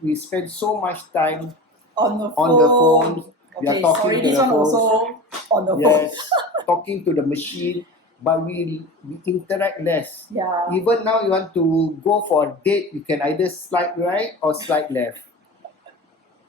we spend so much time On the phone. on the phone. We are Okay, talking sorry, to this the one phones. also on the phone. Yes, talking to the machine, but we interact less. Yeah. Even now, you want to go for a date, you can either slide right or slide left.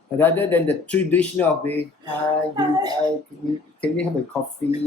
Rather than the traditional way, can we have a coffee?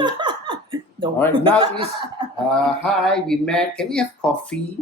No. All right, now is, hi, we met, can we have coffee?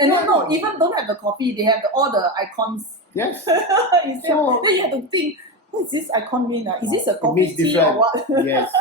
And no, even don't have the coffee, they have all the icons. Yes. Then So, you have to think, what is this icon mean? Is this a it coffee means tea different. or what? Yes.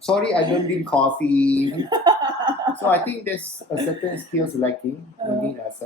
Sorry, I don't drink coffee. So I think there's a certain skills lacking within us.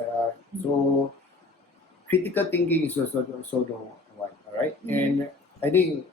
So critical thinking is also the one, all right? And I think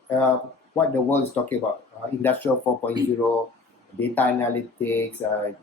what the world is talking about, Industrial 4.0, data analytics,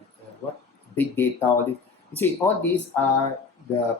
big data, all this. You see, all these are the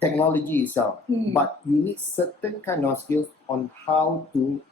technology itself, but you need certain kind of skills on how to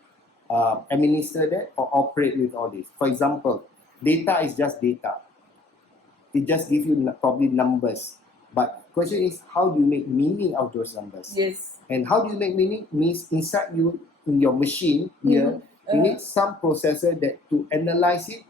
administer that or operate with all this. For example, data is just data. It just gives you probably numbers. But question is, how do you make meaning of those numbers? Yes. And how do you make meaning? Means inside you, in your machine here, you need some processor that to analyze it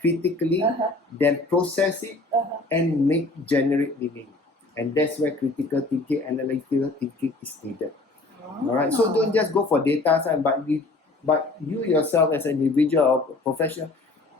critically, then process it and generate meaning. And that's where critical thinking, analytical thinking is needed. All right. So don't just go for data science, but you yourself as an individual or professional,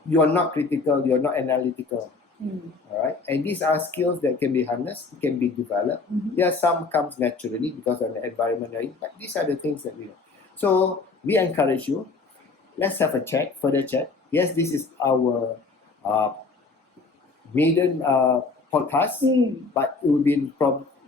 you are not critical, you are not analytical. All right, and these are skills that can be harnessed, can be developed. Yeah, some comes naturally because of the environment, but these are the things that we know. So we encourage you. Let's have a chat, further chat. Yes, this is our maiden podcast, but it will be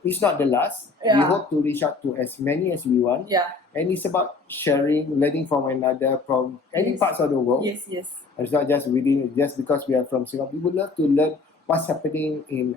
it's not the last. Yeah. We hope to reach out to as many as we want. Yeah. And it's about sharing, learning from another, from any parts of the world. Yes, yes. It's not just just because we are from Singapore. We would love to learn what's happening in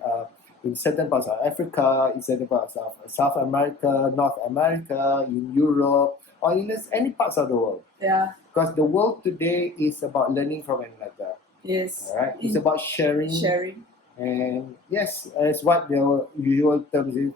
certain parts of Africa, in certain parts of South America, North America, in Europe, or in any parts of the world. Yeah. Because the world today is about learning from another. Yes. All right. It's about sharing. Sharing. And yes, as what the usual terms is,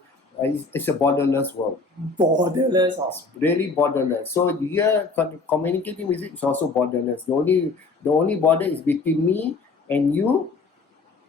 it's a borderless world. Borderless. It's really borderless. So here, communicating with it is also borderless. The only border is between me and you,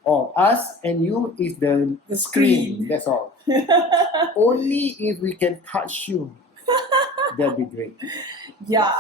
or us and you is the screen. That's all. Only if we can touch you, that'd be great. Yeah,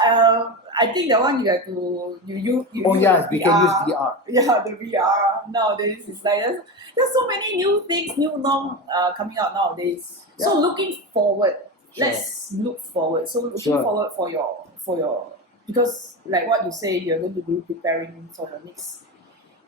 I think that one you have to you Oh use yes, the we can use VR. Yeah, the VR nowadays is like there's so many new things, new norm coming out nowadays. Yeah. So looking forward, Sure. let's look forward. So looking Sure. forward for your because like what you say, you're going to be preparing for the next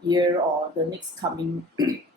year or the next coming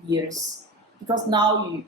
years. Because now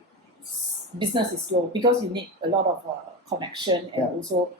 business is slow because you need a lot of connection and Yeah. also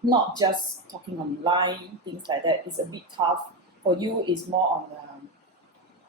not just talking online, things like that. It's a bit tough. For you, it's more on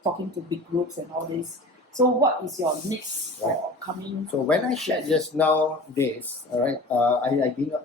talking to big groups and all this. So what is your next coming? So when I shared just now this, all right, I did not.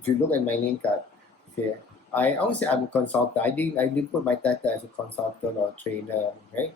If you look at my name card, okay, I always say I'm a consultant. I didn't put my title as a consultant or trainer, right?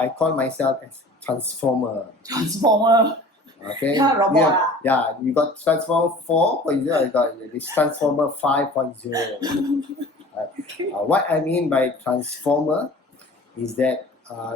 I call myself as transformer. Transformer. Okay. Yeah, robot. Yeah, you got Transformer 4.0. I got this Transformer 5.0. What I mean by transformer is that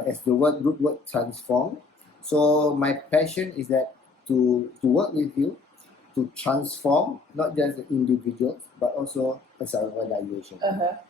as the root word transform. So my passion is that to work with you to transform not just the individuals but also as an organization.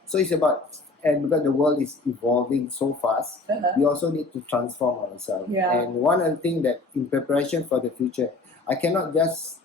So it's about, and because the world is evolving so fast, we also need to transform ourselves. Yeah. And one of the things that in preparation for the future, I cannot just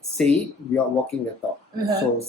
say it without walking the talk. So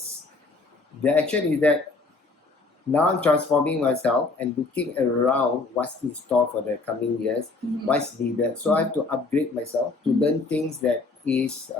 the action is that now I'm transforming myself and looking around what's in store for the coming years, what's needed. So I have to upgrade myself to learn things that is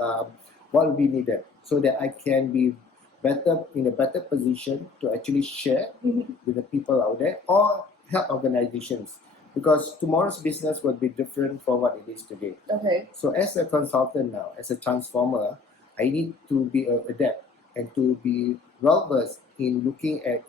what will be needed so that I can be in a better position to actually share with the people out there or help organizations, because tomorrow's business will be different from what it is today. Okay. So as a consultant now, as a transformer, I need to be adept and to be well versed in looking at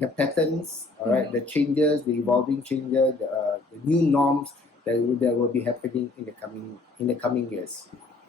the patterns, all right, the changes, the evolving changes, the new norms that will be happening in the coming years.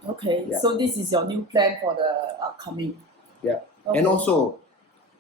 Okay, Yeah. so this is your new plan for the upcoming. Yeah, Okay. and also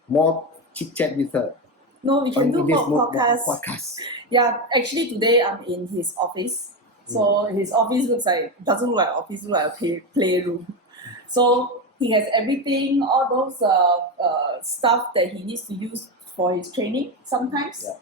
more chit chat with her. No, we can do this more podcasts. podcast. Yeah, actually today I'm in his office. So his office doesn't look like office, look like a playroom. So he has everything, all those stuff that he needs to use for his training sometimes. Yeah.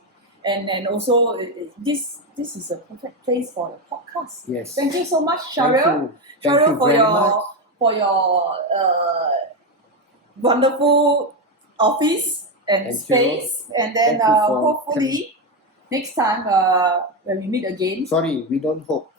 And then also this is a perfect place for the podcast. Yes. Thank you so much, Thank Shahrill. you. Thank you very much. For your wonderful office and Thank space. And then Thank you for hopefully next time when we meet again. Sorry, we don't hope.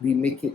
We make it.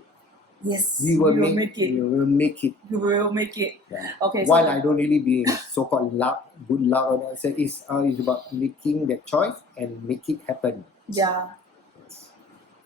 Yes, We will make it. We will make it. You will make it. Yeah. Okay. One, So I don't really be so-called luck, good luck. Or I said it's about making that choice and make it happen. yeah.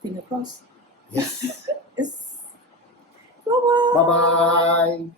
Finger crossed. Yes. Yes. Bye bye. Bye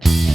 bye.